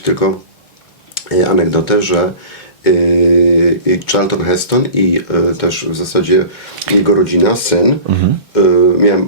Ci tylko anegdotę, że Charlton Heston i też w zasadzie jego rodzina, syn,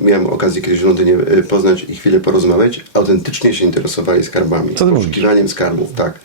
miałem okazję kiedyś w Londynie poznać i chwilę porozmawiać, autentycznie się interesowali skarbami, poszukiwaniem skarbów, tak.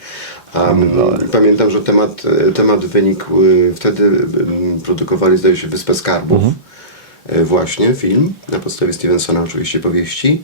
Pamiętam, że temat wynikł, wtedy produkowali, zdaje się, Wyspę Skarbów, właśnie film, na podstawie Stevensona oczywiście powieści.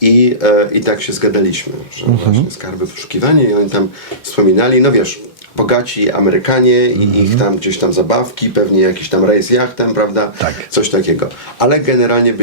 I tak się zgadaliśmy, że właśnie skarby poszukiwanie i oni tam wspominali, no wiesz, bogaci Amerykanie i ich tam gdzieś tam zabawki, pewnie jakiś tam rejs jachtem, prawda? Tak. Coś takiego. Ale generalnie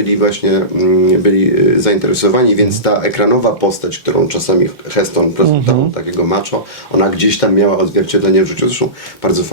byli zainteresowani, więc ta ekranowa postać, którą czasami Heston prezentował, takiego macho, ona gdzieś tam miała odzwierciedlenie w życiu. Zresztą bardzo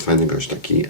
fajny gość, taki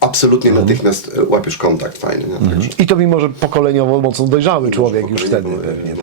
absolutnie natychmiast łapiesz kontakt fajny. Także. I to mimo, że pokoleniowo mocno dojrzały człowiek już wtedy pewnie.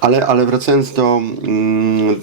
Ale wracając do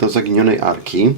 Zaginionej Arki,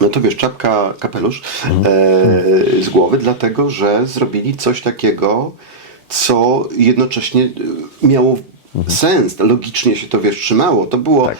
no to wiesz, czapka, kapelusz z głowy, dlatego że zrobili coś takiego, co jednocześnie miało sens, logicznie się to wiesz, trzymało. To było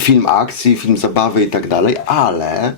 film akcji, film zabawy i tak dalej, ale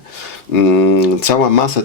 cała masa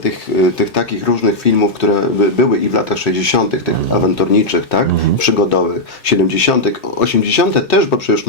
tych takich różnych filmów, które były i w latach 60., tych awanturniczych, tak, przygodowych, 70., 80. też, bo przecież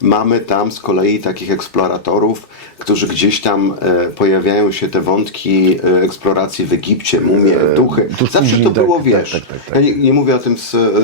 mamy tam z kolei takich eksploratorów, którzy gdzieś tam pojawiają się te wątki eksploracji w Egipcie, mumie, duchy. Zawsze to było, wiesz, ja nie mówię o tym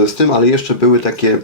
z tym, ale jeszcze były takie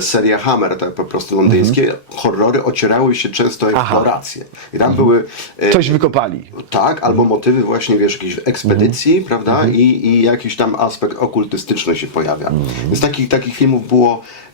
seria Hammer, tak po prostu londyńskie, horrory ocierały się często o eksplorację. I tam były... Coś wykopali. Tak, albo motywy właśnie, wiesz, jakiejś ekspedycji, prawda? I jakiś tam aspekt okultystyczny się pojawia. Więc takich filmów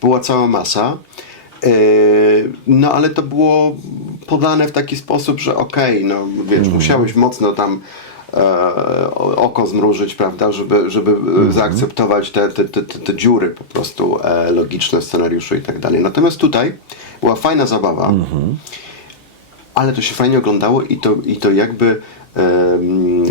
była cała masa. No ale to było podane w taki sposób, że okej, no wiesz, musiałeś mocno tam oko zmrużyć, prawda, żeby zaakceptować te dziury po prostu logiczne w scenariuszu i tak dalej. Natomiast tutaj była fajna zabawa, ale to się fajnie oglądało i to jakby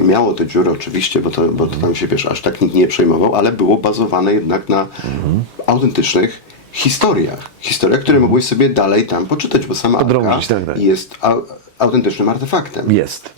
miało te dziury oczywiście, bo to tam się, wiesz, aż tak nikt nie przejmował, ale było bazowane jednak na autentycznych historiach, które mogłeś sobie dalej tam poczytać, bo sama Arka jest autentycznym artefaktem. Jest.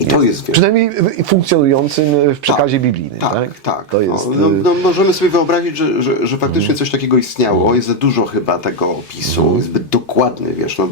I to jest, wiesz, przynajmniej funkcjonującym w przekazie biblijnym. Tak. To jest, no, możemy sobie wyobrazić, że faktycznie coś takiego istniało. Jest za dużo chyba tego opisu, zbyt dokładny, wiesz, no,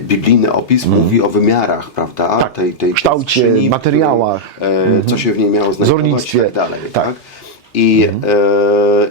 biblijny opis mówi o wymiarach, prawda? Tej kształcie, materiałach, co się w niej miało znajdować i tak dalej. Tak?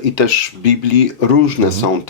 I też w Biblii różne są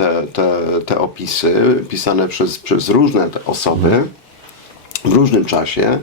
te opisy, pisane przez różne te osoby w różnym czasie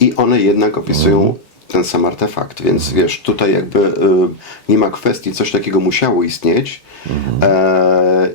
i one jednak opisują ten sam artefakt, więc wiesz, tutaj jakby nie ma kwestii, coś takiego musiało istnieć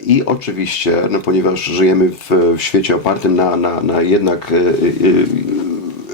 i oczywiście, no ponieważ żyjemy w świecie opartym na jednak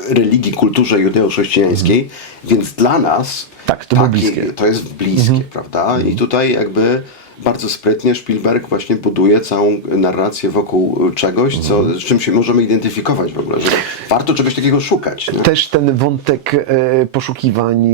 religii, kulturze judeo-chrześcijańskiej, więc dla nas to jest bliskie, prawda? I tutaj jakby bardzo sprytnie Spielberg właśnie buduje całą narrację wokół czegoś, z czym się możemy identyfikować w ogóle, że warto czegoś takiego szukać. Nie? Też ten wątek poszukiwań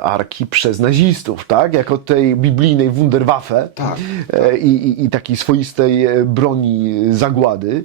Arki przez nazistów, tak? Jako tej biblijnej Wunderwaffe i takiej swoistej broni zagłady,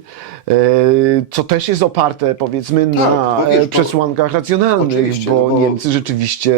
co też jest oparte, powiedzmy, na przesłankach racjonalnych, bo Niemcy rzeczywiście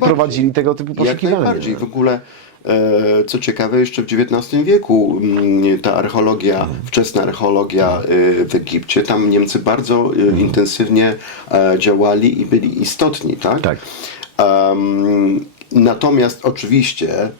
prowadzili tego typu poszukiwania. Jak najbardziej. W ogóle co ciekawe, jeszcze w XIX wieku ta archeologia, wczesna archeologia w Egipcie, tam Niemcy bardzo intensywnie działali i byli istotni, tak? Natomiast oczywiście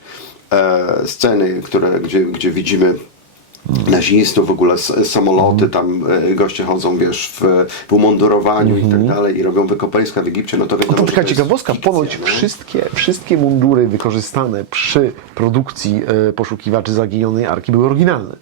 sceny, gdzie widzimy nazistów, w ogóle samoloty, tam goście chodzą, wiesz, w umundurowaniu i tak dalej i robią wykopaliska w Egipcie, no to wiadomo, to taka to ciekawostka, fikcja, ponoć wszystkie mundury wykorzystane przy produkcji poszukiwaczy Zaginionej Arki były oryginalne.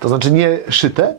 To znaczy nie szyte,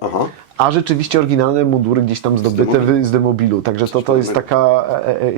a rzeczywiście oryginalne mundury gdzieś tam zdobyte z demobilu. Także to jest taka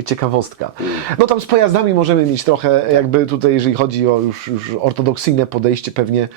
ciekawostka. No tam z pojazdami możemy mieć trochę jakby tutaj, jeżeli chodzi o już ortodoksyjne podejście, pewnie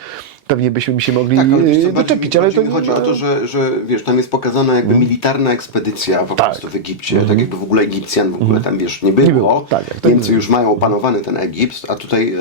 pewnie byśmy mi się mogli Tak, ale wiesz co, doczepić, ale to mi chodzi o to, że wiesz, tam jest pokazana jakby militarna ekspedycja po prostu w Egipcie, tak jakby w ogóle Egipcjan w ogóle tam wiesz nie było. Nie było. Tak, jak to Niemcy nie już mają opanowany ten Egipt, a tutaj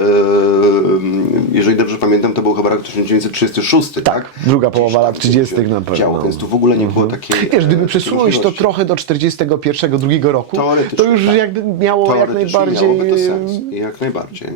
jeżeli dobrze pamiętam, to był chyba rok 1936, tak? Druga połowa Gdzieś lat tam 30. się na pewno. działo, więc tu w ogóle nie było takiej Wiesz, gdyby przesunąć to możliwości. trochę do 41-2 roku, Teoretycznie, to już tak. jakby miało jak Teoretycznie najbardziej... miałoby to sens. Jak najbardziej.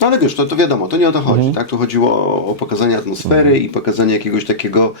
No ale wiesz, to wiadomo, to nie o to chodzi. Tak? Tu chodziło o pokazanie atmosfery i pokazanie jakiegoś takiego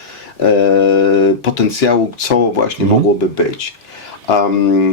potencjału, co właśnie mogłoby być.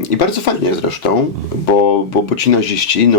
I bardzo fajnie zresztą, bo ci naziści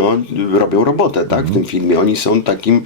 robią robotę tak, w tym filmie. Oni są takim...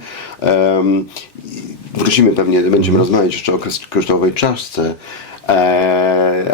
wrócimy pewnie, będziemy rozmawiać jeszcze o kryształowej czaszce,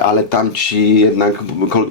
ale tamci jednak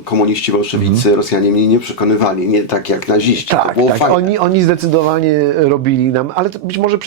komuniści, bolszewicy, Rosjanie mnie nie przekonywali, nie tak jak naziści. Tak, to było tak. fajne. Oni zdecydowanie robili nam, ale to być może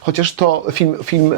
chociaż to film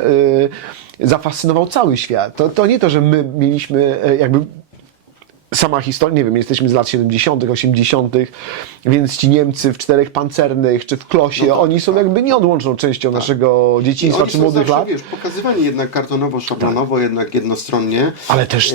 zafascynował cały świat. To nie to, że my mieliśmy jakby sama historia, nie wiem, jesteśmy z lat 70., 80., więc ci Niemcy w czterech pancernych czy w Klosie, oni są jakby nieodłączną częścią naszego dzieciństwa Oni czy są młodych zawsze, lat. wiesz, pokazywani jednak kartonowo, szablonowo, jednak jednostronnie. Ale też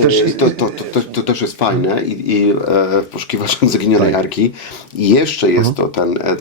to też jest fajne i w poszukiwaczach zaginionej arki. I jeszcze jest to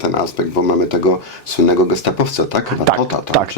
ten aspekt, bo mamy tego słynnego gestapowca, tak? Chyba Tota, tak.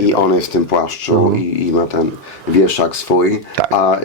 I on jest w tym płaszczu i ma ten wieszak swój. Tak. A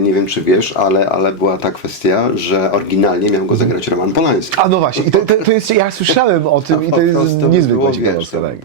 nie wiem, czy wiesz, ale była ta kwestia, że oryginalnie miał go zagrać Roman Polański. A no właśnie, i to jest, ja słyszałem o tym i to jest niezwykłe ciekawostka. Tak.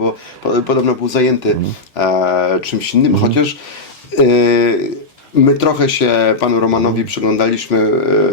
Podobno był zajęty czymś innym, chociaż my trochę się panu Romanowi przyglądaliśmy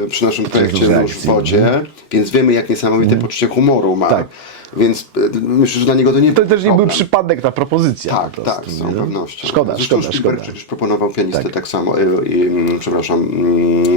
przy naszym projekcie Nóż w wodzie, więc wiemy, jak niesamowite poczucie humoru ma. Tak. Więc myślę, że dla niego to nie To też nie był problem. przypadek, ta propozycja. Tak, po tak, prostu, z całą nie? pewnością. Szkoda. Spielberg przecież proponował pianistę tak samo,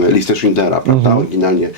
listę Schindlera, prawda, oryginalnie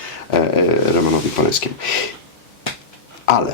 Romanowi Polańskiemu. Ale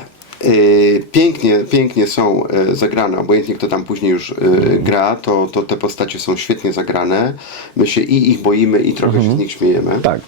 pięknie są zagrane, obojętnie kto tam później już gra, to te postacie są świetnie zagrane. My się i ich boimy, i trochę się z nich śmiejemy. Tak.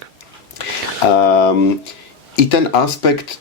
I ten aspekt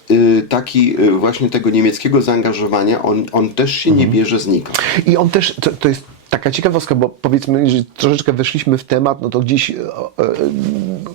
taki właśnie tego niemieckiego zaangażowania, on też się nie bierze znikąd. I on też, to jest taka ciekawostka, bo powiedzmy, że troszeczkę weszliśmy w temat, no to gdzieś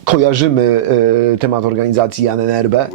kojarzymy temat organizacji Ahnenerbe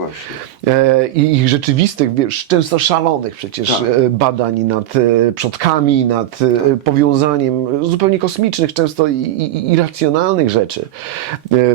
i ich rzeczywistych, wiesz, często szalonych przecież badań nad przodkami, nad powiązaniem zupełnie kosmicznych, często i irracjonalnych rzeczy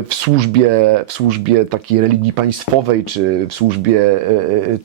w służbie takiej religii państwowej, czy w służbie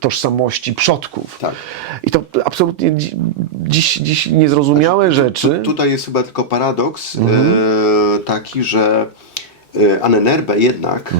tożsamości przodków. Tak. I to absolutnie dziś niezrozumiałe rzeczy. Tutaj jest chyba tylko paradoks taki, że Ahnenerbe jednak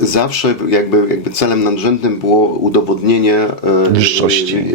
zawsze jakby celem nadrzędnym było udowodnienie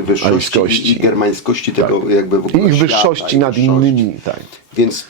wyższości i germańskości tego jakby w ogóle Ich świata, wyższości nad innymi. Tak. Więc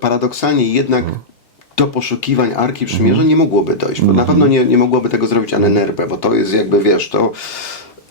paradoksalnie jednak do poszukiwań Arki Przymierza nie mogłoby dojść. Bo na pewno nie mogłoby tego zrobić Ahnenerbe, bo to jest jakby, wiesz,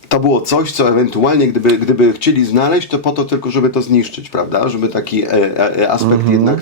to było coś, co ewentualnie gdyby chcieli znaleźć, to po to tylko, żeby to zniszczyć, prawda? Żeby taki aspekt jednak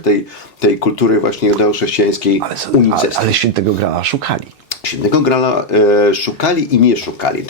tej kultury właśnie judeo-chrześcijańskiej unicestwić. Ale Świętego Grala szukali. Świętego Grala szukali i nie szukali.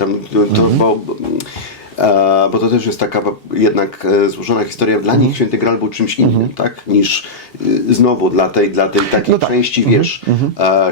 Bo to też jest taka jednak złożona historia. Dla nich Święty Graal był czymś innym, tak? Niż znowu dla tej takiej części, wiesz,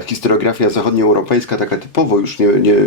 historiografia zachodnioeuropejska, taka typowo, już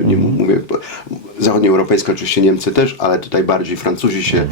nie mówię, zachodnioeuropejska oczywiście Niemcy też, ale tutaj bardziej Francuzi się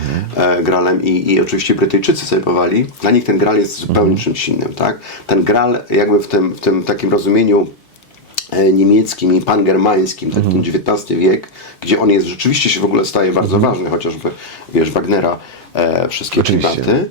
Graalem i oczywiście Brytyjczycy zajmowali. Dla nich ten Graal jest zupełnie czymś innym, tak? Ten Graal jakby w tym takim rozumieniu niemieckim i pangermańskim, taki XIX wiek, gdzie on jest rzeczywiście się w ogóle staje bardzo ważny, chociażby, wiesz, Wagnera, wszystkie klimaty,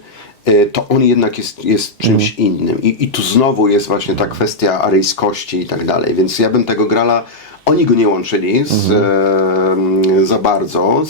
to on jednak jest czymś innym. I tu znowu jest właśnie ta kwestia aryjskości i tak dalej, więc ja bym tego Grala, oni go nie łączyli za bardzo.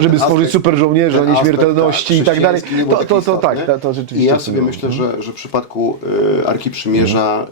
Żeby stworzyć super żołnierza, nieśmiertelności i tak dalej. To tak, to rzeczywiście. I ja sobie myślę, że w przypadku Arki Przymierza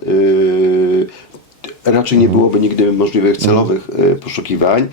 raczej nie byłoby nigdy możliwych celowych poszukiwań.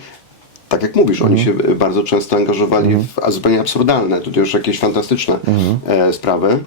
Tak jak mówisz, oni się bardzo często angażowali w zupełnie absurdalne, tutaj już jakieś fantastyczne sprawy.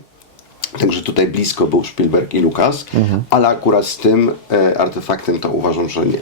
Także tutaj blisko był Spielberg i Lucas, ale akurat z tym artefaktem to uważam, że nie.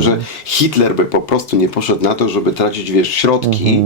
Że Hitler by po prostu nie poszedł na to, żeby tracić, wiesz, środki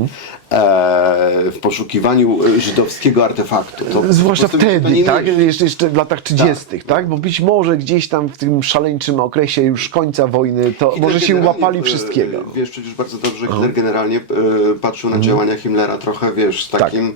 w poszukiwaniu żydowskiego artefaktu. To Zwłaszcza po prostu to wtedy, nie tak? mieści. Jeszcze w latach 30., tak? Bo być może gdzieś tam w tym szaleńczym okresie już końca wojny, to Hitler może się generalnie, łapali wszystkiego. Wiesz przecież bardzo dobrze, Hitler generalnie patrzył na działania Himmlera trochę, wiesz, z takim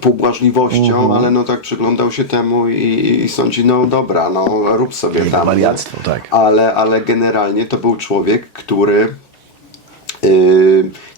pobłażliwością, ale no tak przyglądał się temu i sądzi, no dobra, no rób sobie tam. wariactwo, tak. Ale generalnie to był człowiek, który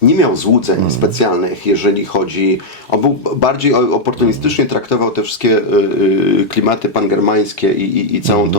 nie miał złudzeń specjalnych, jeżeli chodzi. On był bardziej oportunistycznie traktował te wszystkie klimaty pangermańskie i całą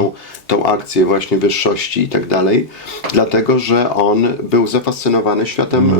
tą akcję właśnie wyższości i tak dalej, dlatego że on był zafascynowany światem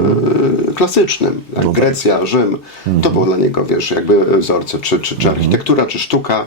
klasycznym. Jak Grecja, Rzym, to było dla niego, wiesz, jakby wzorce, czy architektura, czy sztuka,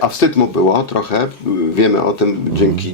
a wstyd mu było trochę, wiemy o tym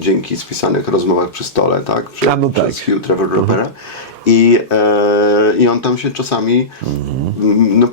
dzięki spisanych rozmowach przy stole, tak? Przez Hugh Trevor Robera. I on tam się czasami no,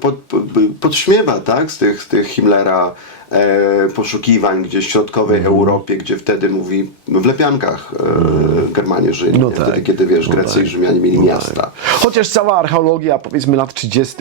podśmiewa, tak? Z tych Himmlera poszukiwań gdzieś w środkowej Europie, gdzie wtedy mówi w lepiankach Germanie żyli, wtedy kiedy, wiesz, Grecy i Rzymianie mieli miasta. Chociaż cała archeologia, powiedzmy lat 30.,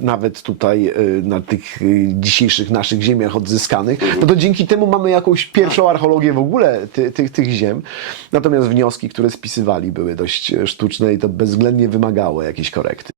nawet tutaj na tych dzisiejszych naszych ziemiach odzyskanych, no to dzięki temu mamy jakąś pierwszą archeologię w ogóle tych ziem. Natomiast wnioski, które spisywali, były dość sztuczne i to bezwzględnie wymagało jakiejś korekty.